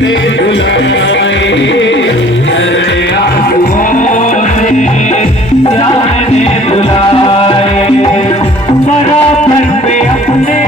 ने बुलाए तेरे आंसुओं से श्याम ने बुलाए बराबर पे अपने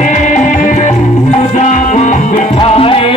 खुदाओं बिठाए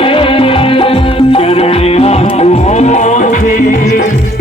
तेरे आंसुओं से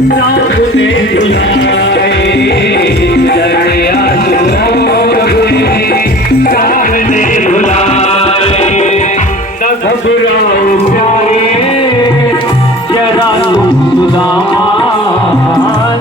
श्याम ने बुलाए तेरे आंसुओं से श्याम ने बुलाए न घबराओ प्यारे जरा तुम सुदामा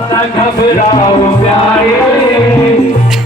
न घबराओ प्यारे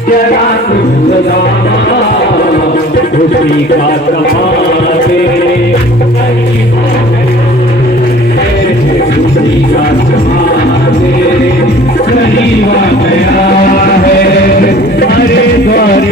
जरा तुम सुदामा खुशी का समा तेरे खुशी का समा तेरे करीब आ गया है अरे द्वार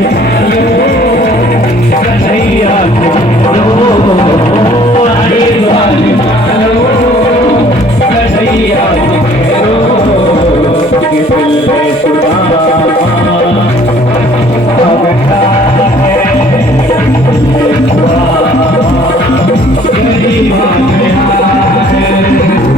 कन्हैया अरे द्वार कन्हैया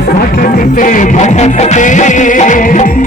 भटकते भटकते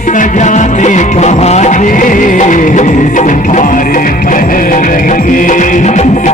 न जाने कहाँ से तुम्हारे ठहरेंगे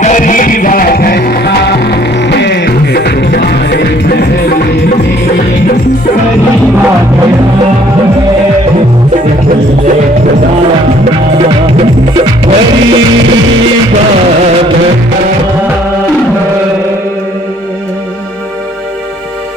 गरीब आ गया है तुम्हारे ठहरेंगे गरीब आ गया है खुदा गरीब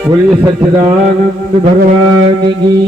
बोलिए सच्चिदानंद भगवान की।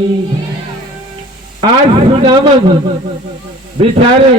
आज सुदामा जी बेचारे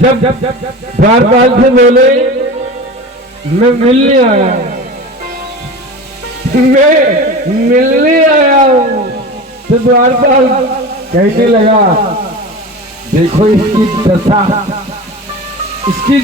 जब द्वारपाल से बोले मैं मिलने आया मैं मिलने आया हूँ, तो द्वारपाल कहने लगा देखो इसकी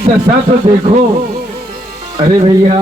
दशा तो देखो। अरे भैया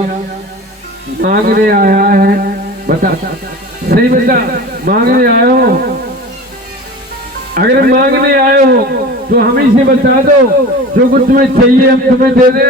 मांगने आया है, बता सही बता, मांगने आए हो? अगर मांगने आए हो तो हम ही से बता दो, जो कुछ तुम्हें चाहिए हम तुम्हें दे दे।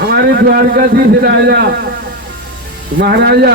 हमारे द्वारकाधीश राजा महाराजा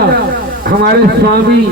हमारे स्वामी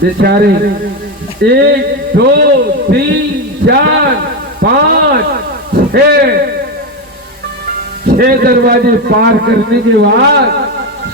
बेचारे 1 2 3 4 5 6 दरवाजे पार करने के बाद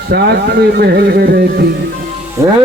7वें महल में रहती है।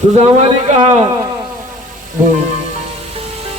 सुदामा ने कहा वो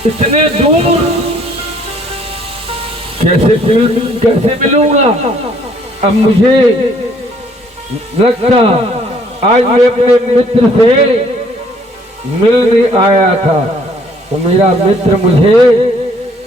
इतने दूर कैसे मिलूंगा? अब मुझे लगता आज मैं अपने मित्र से मिलने आया था, तो मेरा मित्र मुझे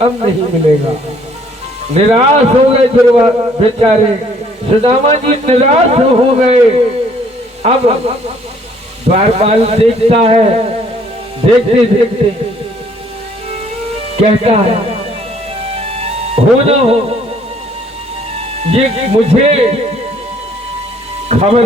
अब नहीं मिलेगा। निराश हो गए बेचारे सुदामा जी, निराश हो गए। अब द्वारपाल देखता है, देखते देखते कहता है हो ना हो ये मुझे खबर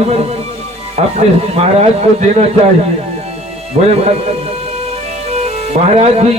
अपने महाराज को देना चाहिए। बोले महाराज जी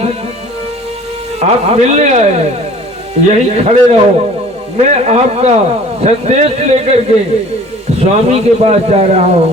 आप मिलने आए, यही खड़े रहो, मैं आपका संदेश लेकर के स्वामी के पास जा रहा हूँ,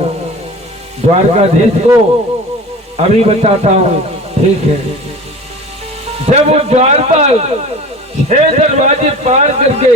द्वारकाधीश को अभी बताता हूँ। ठीक है। जब वो द्वारपाल 6 दरवाजे पार करके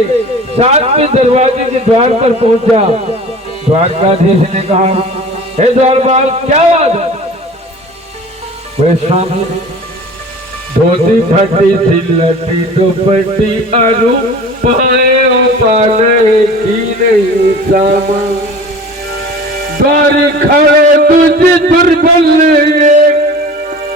7वें दरवाजे के द्वार पर पहुंचा, द्वारकाधीश ने कहा हे द्वारपाल क्या बात है? वे स्वामी धोती फटी सिलटी दुपट्टी अरु पाए पाले की नहीं सामान, द्वार खड़े तुझ दुर्बल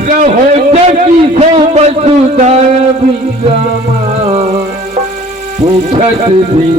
रहो जगी को बसुदार भी गामा, पूछत भी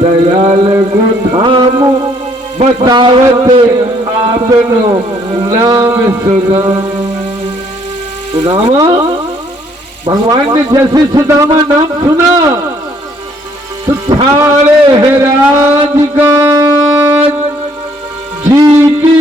दयाल गुधामु बतावते आपनो नाम सुदामा। भगवान ने जैसे सुदामा नाम सुना तो थारे है राजगाज जी की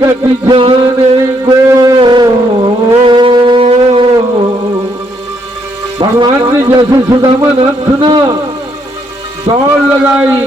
गति जाने को। भगवान ने जैसे सुदामा नाम सुना दौड़ लगाई,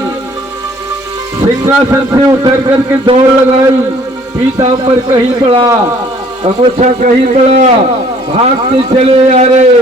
सिंह सिंहासन से उतर करके दौड़ लगाई, पीताम्बर कहीं पड़ा, अंगोछा कहीं पड़ा, भागते चले आ रहे।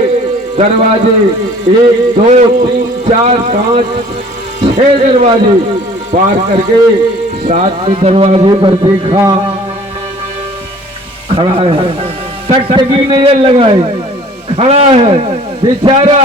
दरवाजे 1 2 3 4 5 6 दरवाजे पार करके 7वें दरवाजे पर देखा, खड़ा है, टकटकी नजर लगाए, खड़ा है, बेचारा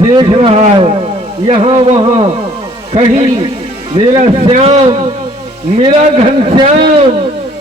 देख रहा है यहाँ वहाँ, कहीं मेरा श्याम, मेरा घनश्याम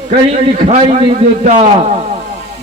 कहीं दिखाई नहीं देता।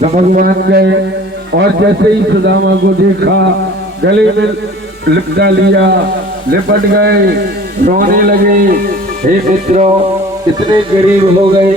जब भगवान गए और जैसे ही सुदामा को देखा, गले में लिपटा लिया, लिपट गए, रोने लगे। हे मित्रों, इतने गरीब हो गए,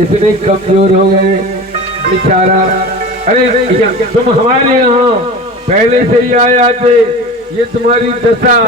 इतने कमजोर हो गए, बेचारा। अरे तुम हमारे यहाँ पहले से ही आए थे, ये तुम्हारी दशा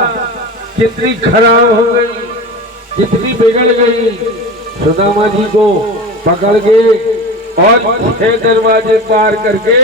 कितनी खराब हो गई, कितनी बिगड़ गई। सुदामा जी को पकड़ के और 6 दरवाजे पार करके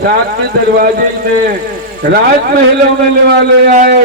7वें दरवाजे में राजमहलों में ले आए।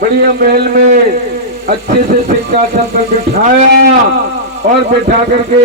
बढ़िया महल में अच्छे से सिंहासन पर बिठाया और बिठा करके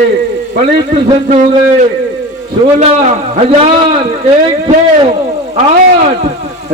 बड़े प्रसन्न हो गए। 16,108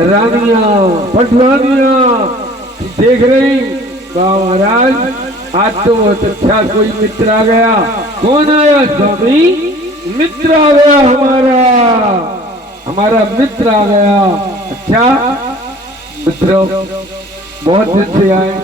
रानियां पटवानियां देख रही, महाराज आज तो बहुत अच्छा कोई मित्र आ गया। कौन आया स्वामी? मित्र आ गया, हमारा मित्र आ गया। अच्छा मित्रों, बहुत दिन से आए।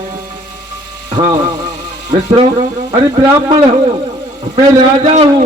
हाँ मित्रों, अरे ब्राह्मण हो, मैं राजा हूँ।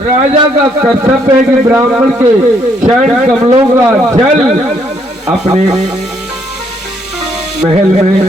राजा का कर्तव्य है कि ब्राह्मण के चरण कमलों का जल अपने महल में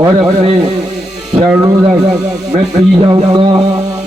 और अपने चरणों का मैं पी जाऊंगा,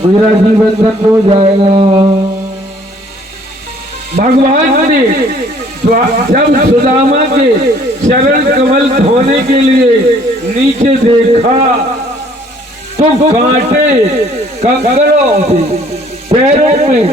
मेरा जीवन धन्य हो जाएगा। भगवान ने जब सुदामा के चरण कमल धोने के लिए नीचे देखा तो कांटे कंकड़ों से पैरों में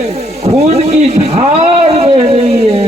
खून की धार बह रही है।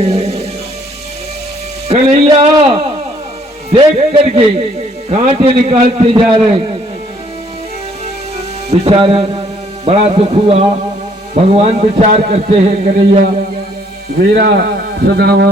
कन्हैया देख करके कांटे निकालते जा रहे, बेचारे बड़ा दुख हुआ। भगवान विचार करते हैं, कन्हैया मेरा सुदामा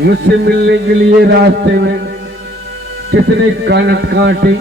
मुझसे मिलने के लिए रास्ते में कितने कांटे,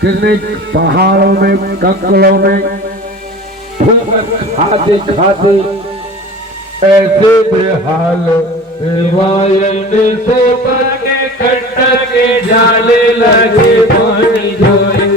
कितने पहाड़ों में, कंकड़ों में खाते खाते ऐसे बेहाल से बने खट्टर के जाले लगे पानी जोरे।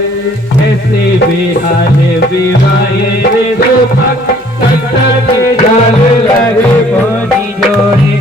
ऐसे बेहाल विवाहे तो खट्टर के जाले लगे पानी जोरे।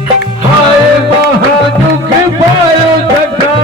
हाय महा दुख पायो सखा,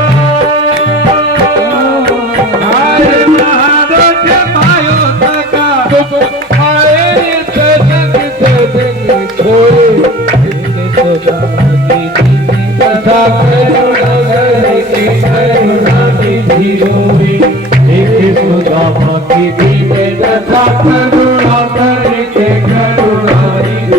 हाय महा दुख पायो सखा,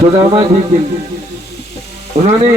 सुदामा जी के उन्होंने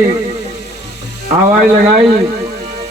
आवाज लगाई,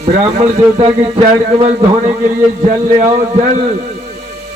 ब्राह्मण देवता के चरण कमल धोने के लिए जल ले आओ, जल,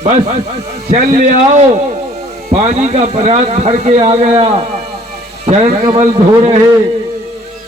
बस जल ले आओ। पानी का परात भर के आ गया, चरण कमल धो रहे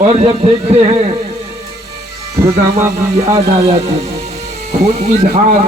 और जब देखते हैं सुदामा की याद आ जाती, खून की धार,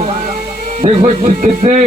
देखो कितने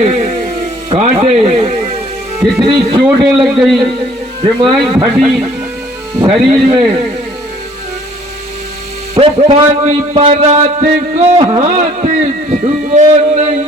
कांटे, कितनी चोटें लग गई, बीमारी फटी शरीर में। तो पानी परात को हाथ छुओ नहीं,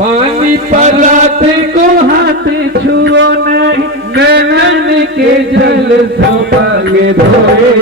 पानी परात को हाथ छुओ नहीं, नैनन के जल संभाल धोए।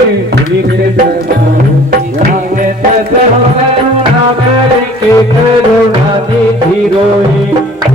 करुणा निधि रोए,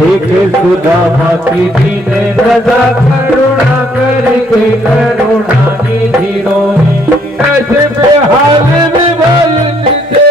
एक सुदामा की दीन दशा करुणा करके करुणा निधि रोए। ऐसे बेहाल में बोलने से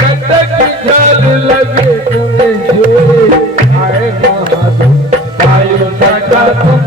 कटक जाल लगे तुम्हें जोरे। आए महादुख पायो सका तुम,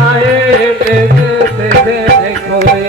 आए मेरे खोए।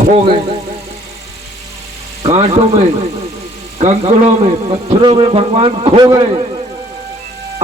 हो गए कांटों में, कंकड़ों में, पत्थरों में भगवान खो गए।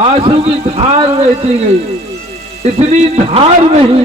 आंसू की धार बहती गई, इतनी धार बही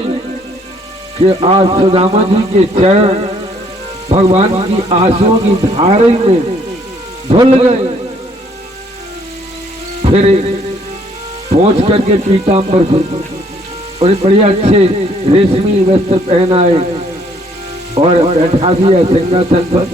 कि आज सुदामा जी के चरण भगवान की आंसुओं की धारे में धुल गए। फिर पहुंच करके पीताम्बर से और बड़े अच्छे रेशमी वस्त्र पहनाए और बैठा दिया सिंहासन पर।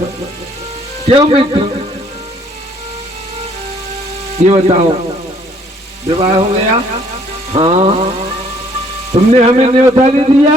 क्यों मित्र, ये बताओ, विवाह हो गया? हाँ। तुमने हमें न्योता नहीं दिया?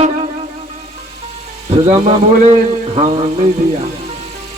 सुदामा बोले हाँ नहीं दिया,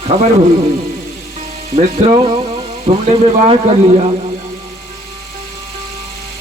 खबर भूल गई। मित्रों, तुमने विवाह कर लिया,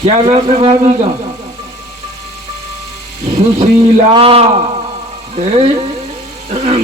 क्या नाम है भाभी का? सुशीला है,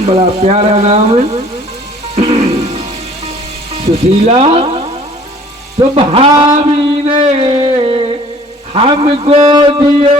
बड़ा प्यारा नाम है सुशीला। तो भाभी ने हमको दियो,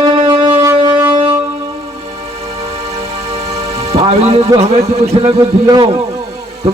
भाभी ने तो हमें तो कुछ ना कुछ दियो, तुम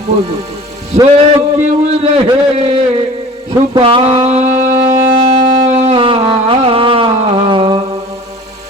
सो क्यों रहे छुपा।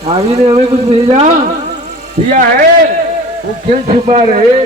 भाभी ने हमें कुछ भेजा, दिया है, वो क्यों छुपा रहे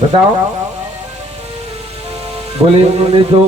बताओ। बोले उन्होंने तो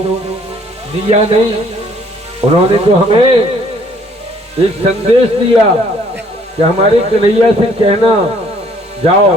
दिया नहीं, उन्होंने तो हमें एक संदेश दिया कि हमारे कन्हैया से कहना, जाओ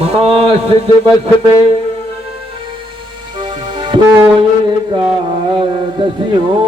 मास दिवस में दो एकादशी हो,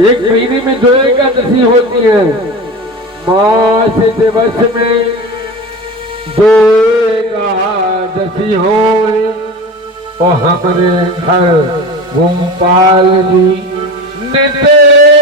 एक महीने में दो एकादशी होती है। मास दिवस में दो एकादशी हो और हमारे घर गोपाल जी नित्य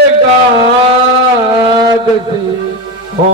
एकादशी हो।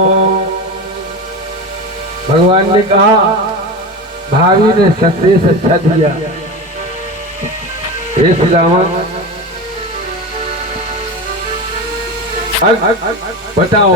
भगवान ने कहा, भाभी ने संदेश अच्छा दिया। हे श्री राम, बताओ,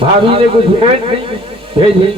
भाभी ने कुछ भेंट भेजी?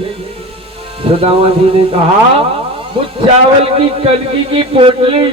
सुदामा जी ने कहा, वो चावल की कनकी की पोटली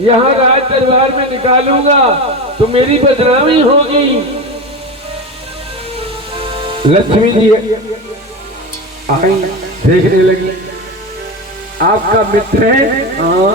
यहाँ राज दरबार में निकालूंगा तो मेरी बदनामी होगी। लक्ष्मी जी आई, देखने लगी, आपका मित्र है? हाँ।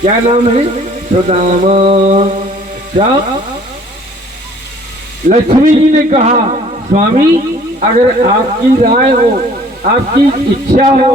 क्या नाम है? सुदामा। क्या? लक्ष्मी जी ने कहा, स्वामी अगर आपकी राय हो, आपकी इच्छा हो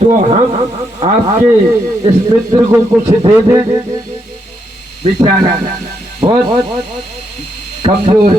तो हम आपके इस मित्र को कुछ दे दें। बेचारा बहुत कमजोर।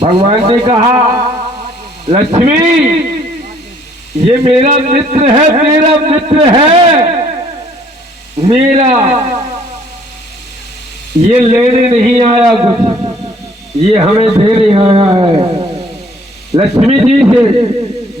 भगवान ने कहा, लक्ष्मी ये मेरा मित्र है, मेरा मित्र है, मेरा, ये लेने नहीं आया कुछ, ये हमें देने आया है। लक्ष्मी जी से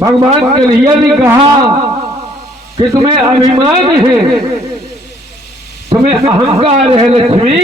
भगवान कन्हैया ने कहा कि तुम्हें अभिमान है, तुम्हें अहंकार है लक्ष्मी,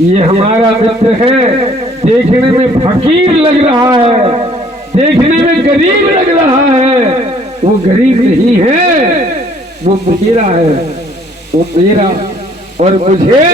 ये हमारा मित्र है, देखने में फकीर लग रहा है, देखने में गरीब लग रहा है, वो गरीब नहीं है, वो मेरा है, वो मेरा, और मुझे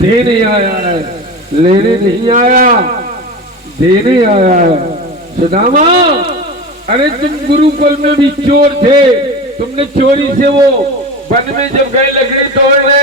देने आया है, लेने नहीं आया, देने आया है। सुदामा, अरे तुम गुरुकुल में भी चोर थे, तुमने चोरी से वो वन में जब गए लकड़ी तोड़ने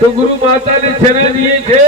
तो गुरु माता ने चने दिए थे,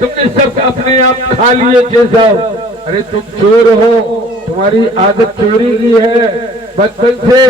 तुमने सब अपने आप खा लिए थे सब। अरे तुम चोर हो, तुम्हारी आदत चोरी की है बचपन से।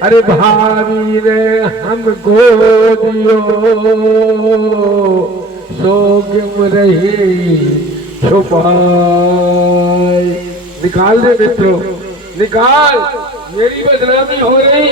अरे भाभी ने हमको दियो, सो क्यों रही छुपाए। निकाल दे मित्रों, निकाल, मेरी बदनामी हो रही,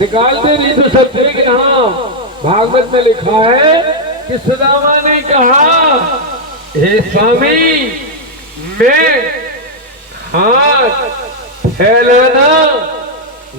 निकाल दे, नहीं तो सब देख रहा। भागवत में लिखा है कि सुदामा ने कहा, हे स्वामी मैं हाथ फैलाना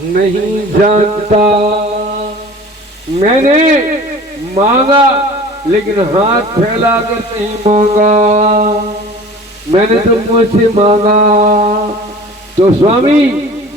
नहीं जानता, मैंने मांगा लेकिन हाथ फैला कर नहीं मांगा, मैंने तो मुझसे मांगा। तो स्वामी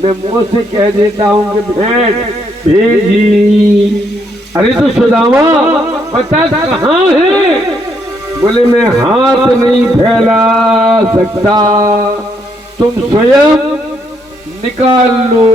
मैं मुंह से कह देता हूँ कि भेंट भेजी। अरे तो सुदामा बता कहाँ है? बोले मैं हाथ नहीं फैला सकता, तुम स्वयं निकाल लो।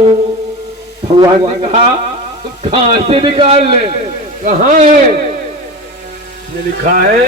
भगवान ने कहा तुम कहां से निकाल ले? कहाँ है? ये लिखा है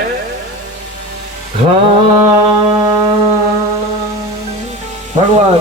हाँ भगवान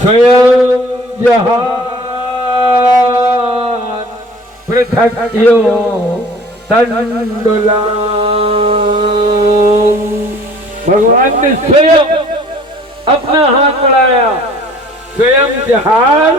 स्वयं जहान पृथक यो तंडुला। भगवान ने स्वयं अपना हाथ बढ़ाया, स्वयं जहान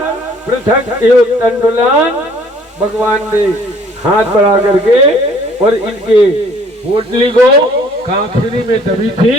पृथक यो तंडुलान। भगवान ने हाथ बढ़ा करके और इनके पोटली को कांखरी में दबी थी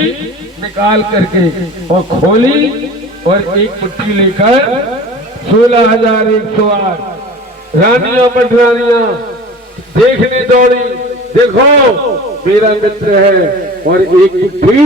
निकाल करके और खोली और एक मुट्ठी लेकर 16,108 रानियां पटरानियां देखने दौड़ी, देखो मेरा मित्र है। और एक मुट्ठी,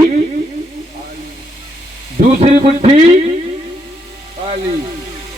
दूसरी मुट्ठी खाली।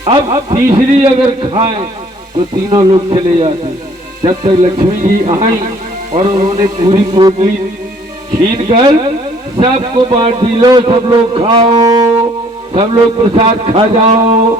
अब तीसरी अगर खाए तो तीनों लोग चले जाते। जब तक लक्ष्मी जी आई और उन्होंने पूरी पोटली छीन कर सबको बांट दी, लो सब लोग खाओ, सब लोग प्रसाद खा जाओ।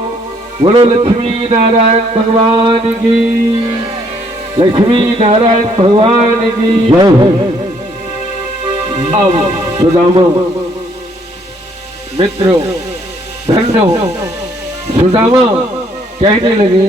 बोलो लक्ष्मी नारायण भगवान की, लक्ष्मी नारायण भगवान की जय हो। अब सुदामा मित्रों धन्य सुदामा कहने लगे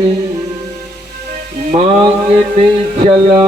मांगने चला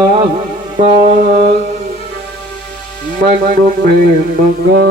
मन में मंगा,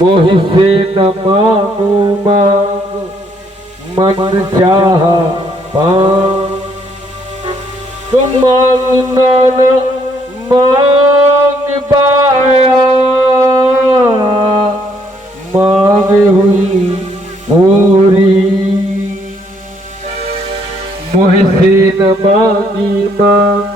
मोह से न मांगू मांग मन चाह पांग। तुम मांगना न मांग पाया, मांग हुई पूरी। मोह से न मांगी मांग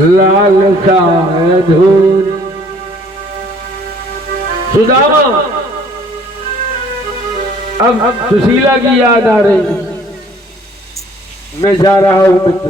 लालसा अधूरी। सुदामा अब सुशीला की याद आ रही, मैं जा रहा हूं मित्र।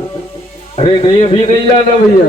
अरे नहीं अभी नहीं जाना भैया,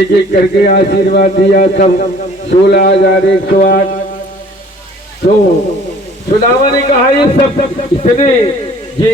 एक एक करके आशीर्वाद दिया सब 16,108। तो सुदामा ने कहा ये सब इतने ये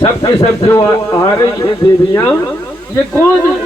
सब के सब जो आ रही है देवियां, ये कौन है?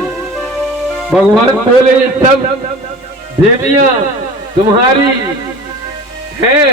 भगवान बोले ये सब देवियां तुम्हारी हैं,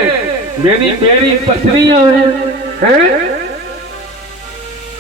मेरी पत्नियां हैं।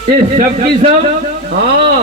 ये सब की सब हाँ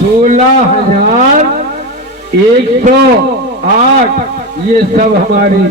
16,108 ये सब हमारी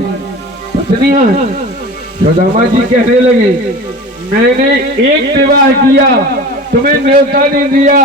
पत्नियां हैं। सुदामा जी कहने लगे मैंने एक विवाह किया, तुम्हें न्योता नहीं दिया,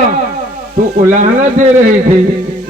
तो उलाहना दे रहे थे।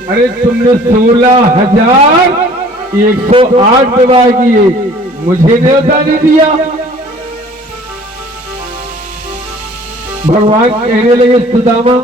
अरे तुमने 16,108 विवाह किए, मुझे न्योता नहीं दिया। भगवान कहने लगे सुदामा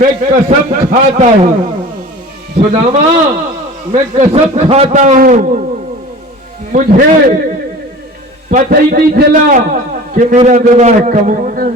मैं कसम खाता हूं, सुदामा मैं कसम खाता हूं, मुझे पता ही नहीं चला कि मेरा विवाह कब होना।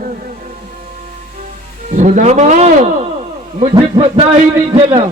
सुदामा मुझे पता ही नहीं चला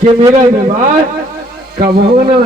कि मेरा विवाह कब होना।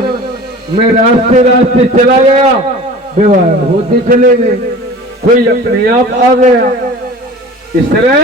मैं रास्ते रास्ते चला गया, विवाह होते चले गए, कोई अपने आप आ गया। इस तरह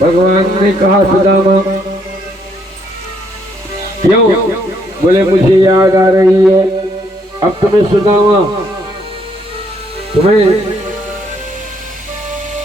भगवान ने कहा सुदामा क्यों? बोले मुझे याद आ रही है। अब तुम्हें सुदामा तुम्हें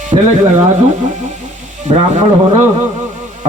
तिलक लगा दूं, ब्राह्मण हो ना।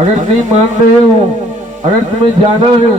अगर नहीं मान रहे हो, अगर तुम्हें जाना है,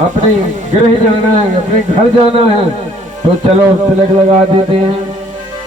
अपने गृह जाना है, अपने घर जाना है, तो चलो तिलक लगा देते हैं।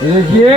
देखिए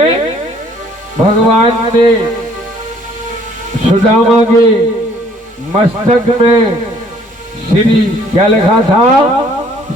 भगवान ने सुदामा के मस्तक में श्री क्या लिखा था?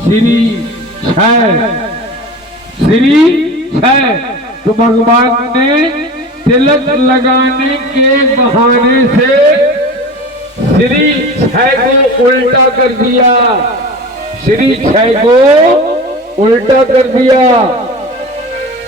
श्री 6 श्री 6। तो भगवान ने तिलक लगाने के बहाने से श्री 6 को उल्टा कर दिया, श्री 6 को उल्टा कर दिया।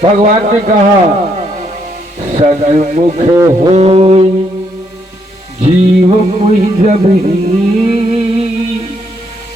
भगवान ने कहा सन्मुख हो जीव मुझ जब ही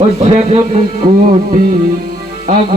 और जन्म कोटि अब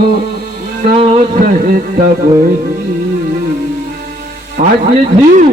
ना सहे तब ही। आज ये जीव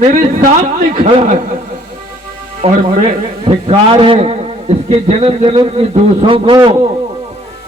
मेरे सामने खड़ा है और मैं धिक्कार है, इसके जन्म जन्म के दोषों को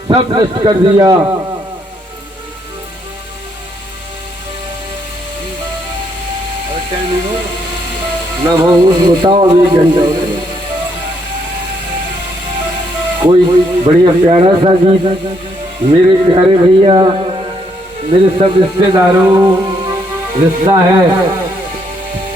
सब नष्ट कर दिया। ना बताओ अभी 1 घंटा हो गया। कोई बढ़िया प्यारा सा गीत मेरे प्यारे भैया, मेरे सब रिश्तेदारों, रिश्ता है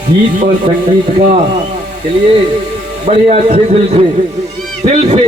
गीत और संगीत का। चलिए बढ़िया अच्छे दिल से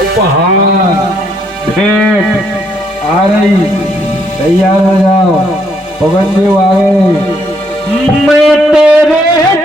उपहार भेंट आ रही, तैयार हो जाओ। पवन देव आ गए। मैं तेरे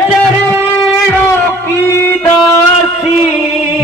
चरणों की दासी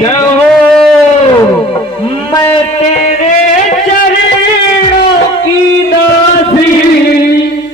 जाओ, मैं तेरे चरणों की दासी,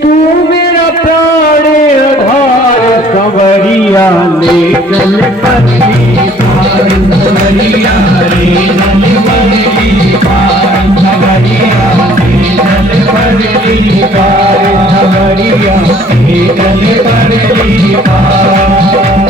तू मेरा प्राण आधार, संवरिया ले चल पगली पार, संवरिया ले चल पगली पार, संवरिया ले चल पगली पार, संवरिया ले चल पगली पार।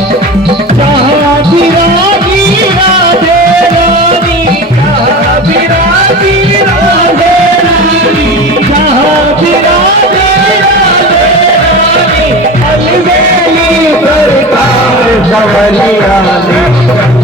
जहाँ विरागी राधे रानी, जहाँ विरागी राधे रानी, जहाँ विरागी राधे रानी, अलबेली सरकार, संवरिया ले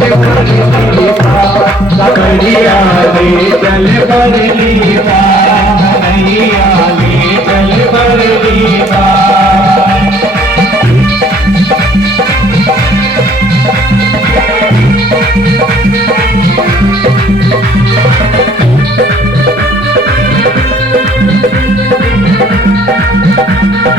चल पगली पार, संवरिया ले चल पगली पार, संवरिया ले चल पगली पार।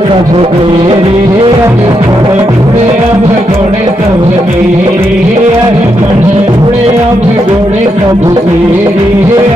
सब मेरे अर्पण, घोड़े अब घोड़े सब मेरे अर्पण, घोड़े अब घोड़े सब मेरे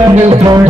अर्पण,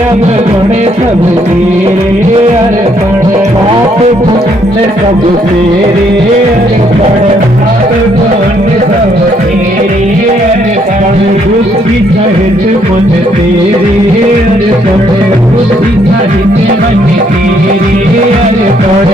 अब घोड़े सब मेरे अर्पण, पाप पुण्य सब मेरे अर्पण, पाप पुण्य सब मेरे अर्पण, बुद्धि सहित मन तेरे अर्पण, बुद्धि सहित मन तेरे अर्पण,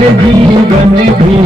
यह जीवन भी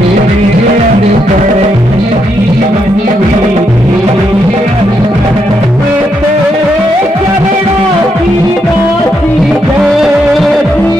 तेरे अर्पण, यह जीवन भी तेरे अर्पण। मैं तेरे चरणों की दासी जैसी,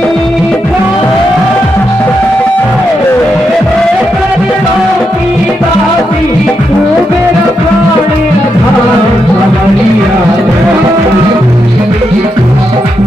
तेरे चरणों की दासी, तू मेरा प्राण आधार, संवरिया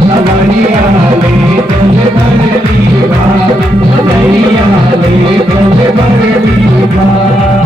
संवरिया ले चल पगली पार, संवरिया ले चल पगली पार।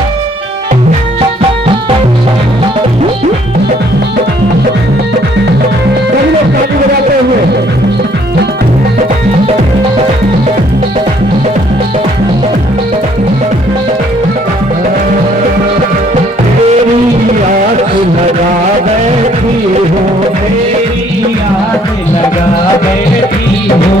लगा बैठी हूँ, तेरी याद लगा बैठी हूँ,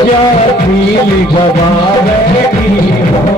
क्या दिल गवा बैठी हूँ,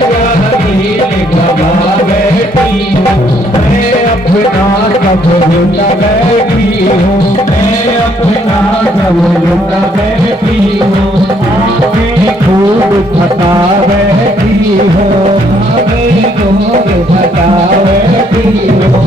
क्या दिल गवा बैठी हूँ, मैं अपना सब लुटा बैठी हूँ, मैं अपना सब लुटा बैठी हूँ, आँखें खूब थका बैठी हूँ, आँखें खूब थका बैठी हूँ,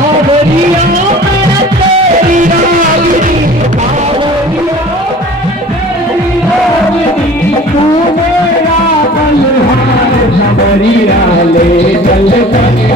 आवरिया मैं तेरी रागनी, आवरिया मैं तेरी रागनी, तू मेरा बलहार खबरिया ले चल चली,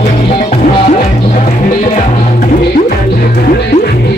खबरिया ले चल चली,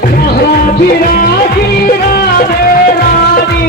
कहाँ विरागी राधे रानी,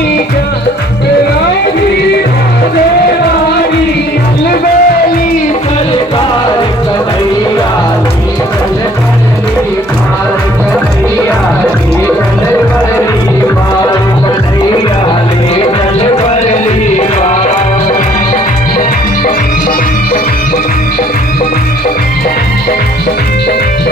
विरागी राधे रानी, अलबेली सरकार कन्हैया जी, अलबेली मार कन्हैया जी, अलबेली मार कन्हैया जी, अलबेली मार।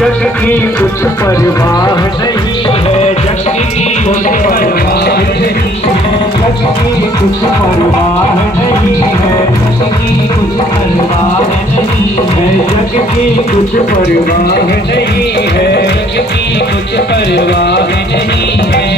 जग की कुछ परवाह नहीं है, जग की कुछ परवाह नहीं है, जग की कुछ परवाह नहीं है, जग की कुछ परवाह नहीं है, जग की कुछ परवाह नहीं है, जग की कुछ परवाह नहीं है,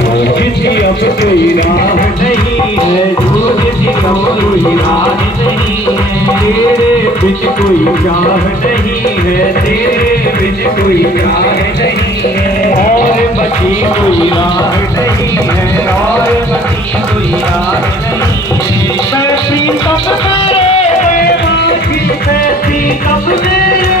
किसी अब कोई राह नहीं है, जो किसी अब कोई राह नहीं है, तेरे बिच कोई चाह नहीं है, तेरे बिच कोई राह नहीं है, और बची कोई राह नहीं है, और बची कोई राह नहीं है, मैं प्रीतम मेरे माही, मैं प्रीतम मेरे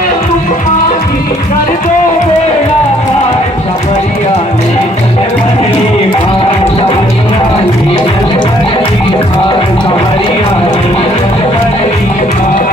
तुम माही, कर दो बेड़ा पार खबरिया ने चलवरी मार, खबरिया ने चलवरी मार, खबरिया ने चलवरी मार,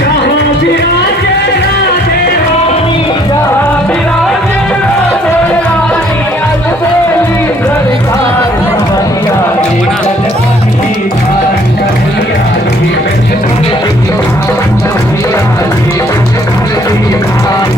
कहाँ विराजे राधे रानी, जहाँ विराजे राधे रानी, अलबेली सरकार खबरिया ने चलवरी मार, खबरिया ने चलवरी मार, खबरिया ने चलवरी मार।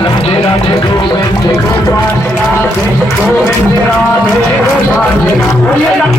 राधे राधे गोविंद गोपाल राधे, गोविंद राधे गोपाल राधे, राधे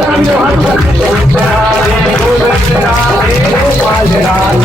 गोविंद राधे गोपाल राधे,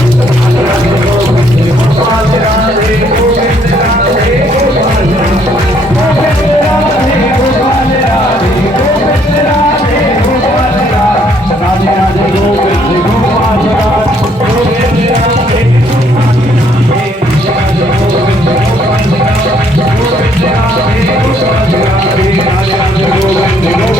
राधे गोविंद गोपाल राधे, गोविंद राधे गोपाल राधे, गोविंद राधे गोपाल राधे, गोविंद राधे गोपाल राधे, राधे राधे गोविंद गोपाल राधे,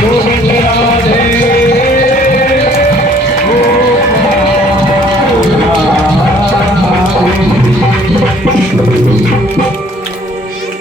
गोविंद राधे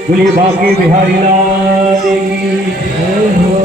बोलिए बाकी बिहारी लाल की जय हो।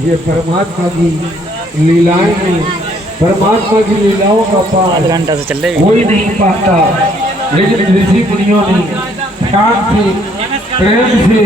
ये परमात्मा की लीलाएं में, परमात्मा की लीलाओं का पार घंटा से चल रही कोई नहीं पाता, लेकिन ऋषि मुनियों ने प्यार से, प्रेम से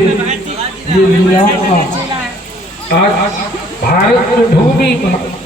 ये लीलाओं का आज भारत में भूमि,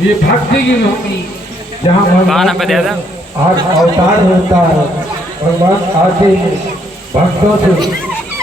ये भक्ति की भूमि, जहाँ भगवान आज अवतार होता है, भगवान आते हैं, भक्तों से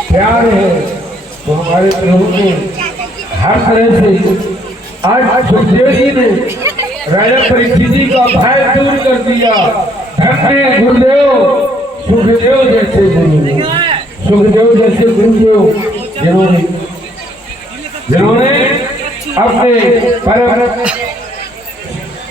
प्यार है, तो हमारे प्रभु ने हर तरह से आज सुखदेव जी ने राजा परीक्षित जी का भय दूर कर दिया। धन्य गुरुदेव, सुखदेव जैसे गुरुदेव, सुखदेव जैसे गुरुदेव, जिन्होंने अपने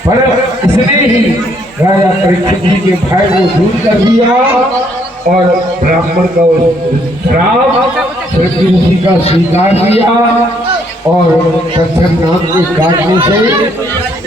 परम इसलिए ही राजा परीक्षित जी के भय को दूर कर दिया और ब्राह्मण का श्राप यज्ञ ऋषि का स्वीकार किया और तत्सत नाम के काटने से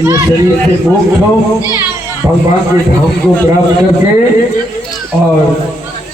ये शरीर से मुक्त हो भगवान के धाम को प्राप्त करके। और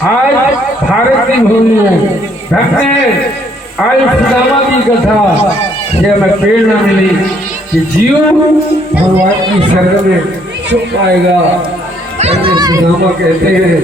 आज भारत की भूमि में धन्य आज सुदामा की कथा से हमें प्रेरणा मिली कि जीव भगवान की शरण में सुख पाएगा। सुदामा कहते हैं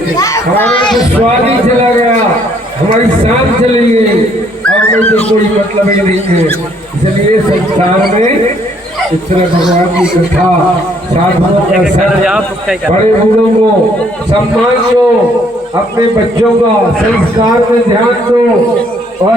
हमारा तो स्वाद ही चला गया, हमारी सांस चली गई, अब हमें तो कोई मतलब ही नहीं है। इसलिए संसार में इस तरह भगवान की कथा साधुओं का संग, बड़े बूढ़ों को सम्मान दो, अपने बच्चों का संस्कार में ध्यान दो और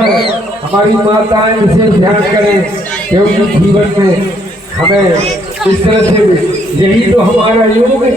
हमारी माताएं विशेष ध्यान करें क्योंकि जीवन में हमें इस तरह से यही तो हमारा योग है,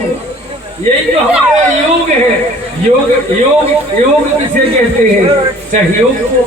यही तो हमारा योग है। योग योग योग किसे कहते हैं? सहयोग को।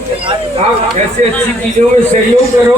आप ऐसे अच्छी चीजों में सहयोग करो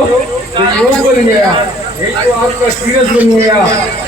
तो योग बन गया, यही तो आपका तीरथ बन गया,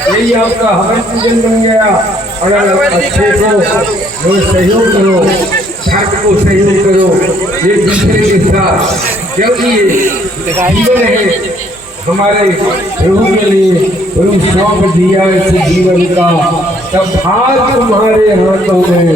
यही आपका हवन पूजन बन गया। अगर अच्छे को सहयोग करो, धर्म को सहयोग करो एक दूसरे के साथ, क्योंकि जीवन है हमारे प्रभु के लिए प्रभु सौंप दिया इस जीवन का, तब भार तुम्हारे हाथों में,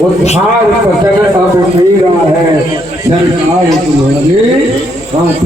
उद्धार पतन अब मेरा है, सरकार तुम्हारे हाथ।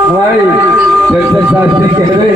हमारे चर्चा शास्त्री कह रहे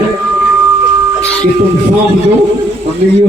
कि तुम सौंप दो, हमने ये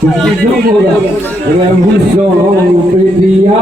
तुमसे जो होगा प्रभु सौंप दिया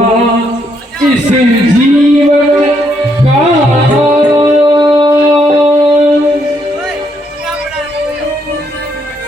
इस जीवन का,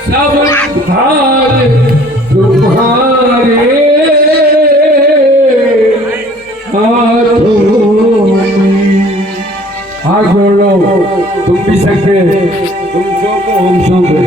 सब भार तुम्हारे हाथों में। हाथ जोड़ लो, तुम भी सकते, तुम सौंपो हम सौंपे,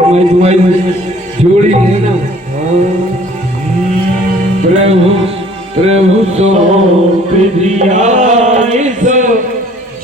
तुम्हारी जोड़ी है ना। प्रभु प्रभु सौंप दिया इस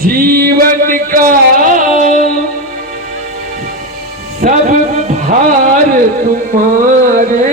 जीवन का, सब भार तुम्हारे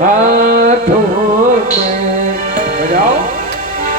हाथों में। बजाओ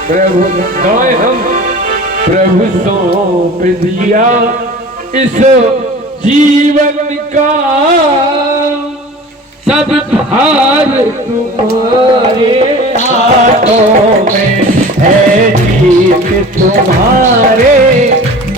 प्रभु गाए हम, प्रभु सौंप दिया इस जीवन का, सब भार तुम्हारे हाथों में है, जीत तुम्हारे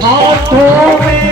हाथों में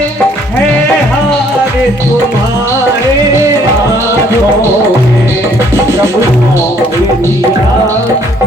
है, हार तुम्हारे हाथों में। प्रभु सौंप दिया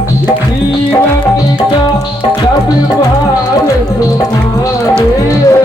जीवन का, सब भार तुम्हारे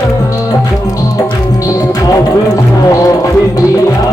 हाथों में। अब सौंप दिया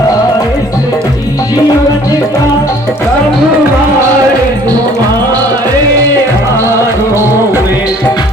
इस जीवन का, सब भार तुम्हारे हाथों में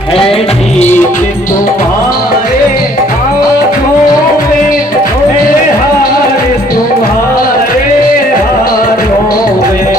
है, जीत तुम्हारे हाथों में है, हार तुम्हारे हाथों में।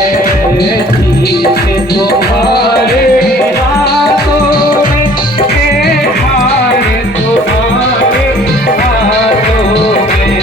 जीत तुम्हारे हाथों में है, हार तुम्हारे हाथों में।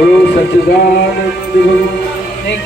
गुरु सच्चिदानंद गुरु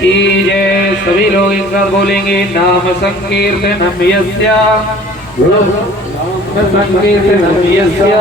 की जय। सभी लोग एक साथ बोलेंगे नाम संकीर्तनम यस्य संकीर्तनम यस्य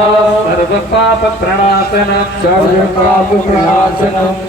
सर्व पाप प्रणाशनम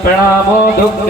प्रणामो दुःख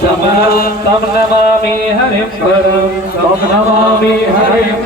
शमनः तम नमामि हरिं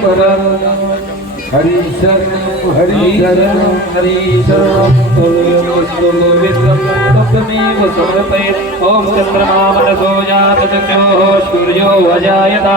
परम हरि शरणं हरि शरणं हरि शरणं तमेव समर्पयेत्। ओम चंद्रमा मनसो जातचक्षुः सूर्यो अजायत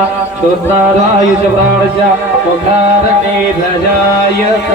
दोत्रादायुष प्राणस्य मुखारणे रजायत।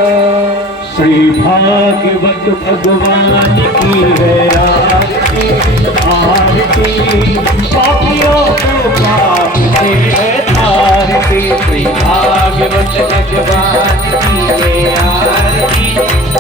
श्री भागवत भगवान की है आरती आरती पापियों को पाप से है तारती। श्री भागवत भगवान की है आरती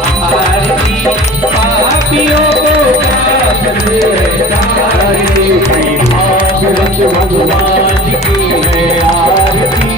आरती पापियों को पाप से है तारती। श्री भागवत भगवान की है आरती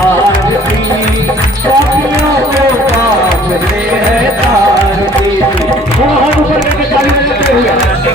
आरती पापियों को पाप से है तारती। भगवान ऊपर करके ताली बजाते हुए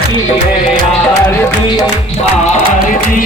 की है आरती आरती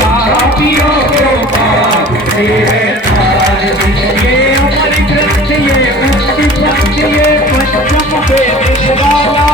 पापियों को पाप से है तारती। ये अमर ग्रंथ ये मुक्ति पंथ ये पंचम वेद वाला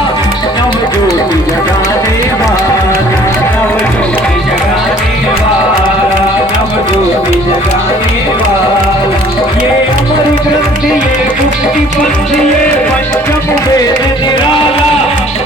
नव ज्योति जगाने वाला नव ज्योति जगाने वाला नव ज्योति जगाने वाला। ये अमर ग्रंथ ये मुक्ति पंथ ये पंचम वेद निराला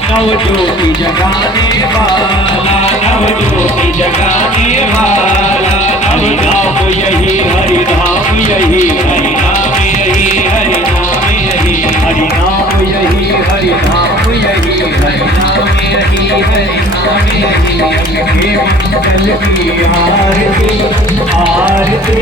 नव ज्योति जगाने वाला नव ज्योति जगाने वाला। हरि नाम यही हरि नाम यही हरि नाम यही हरि नाम यही हरि नाम यही हरि नाम यही हरि नाम यही हरि नाम यही। हे मंगल की आरती आरती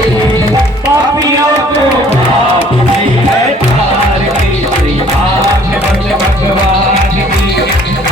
पापियों को पाप से है तारती। श्री भागवत भगवान की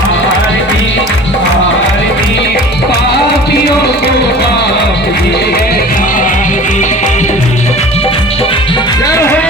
आरती आरती पापियों को पाप से है तारती। जय हो।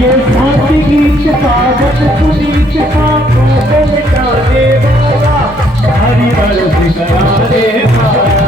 ये शांति गीत साधन पुनीत पापों को मिटाने वाला हरि दर्द कराने वाला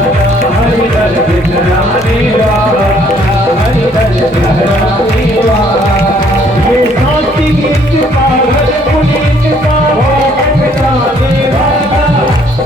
हरि दर्द कराने वाला हरि दर्द कराने वाला। ये शांति गीत साधन पुनीत पापों को मिटाने वाला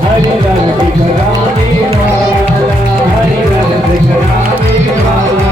हरि दर्द कराने वाला हरि दर्द कराने वाला।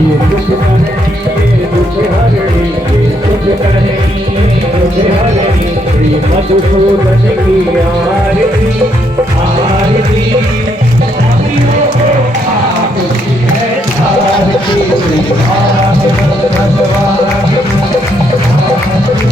ये दुख हरणी दुख हरणी दुख हरणी श्री मधुसूदन की आरती आरती पापियों को पाप से है तारती। श्री भागवत भगवान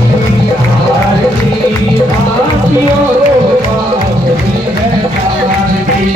की आरती पापियों को पाप से है तारती।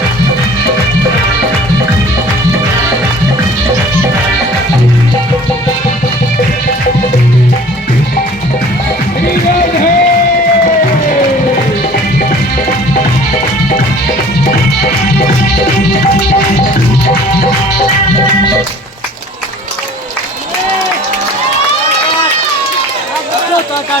Kau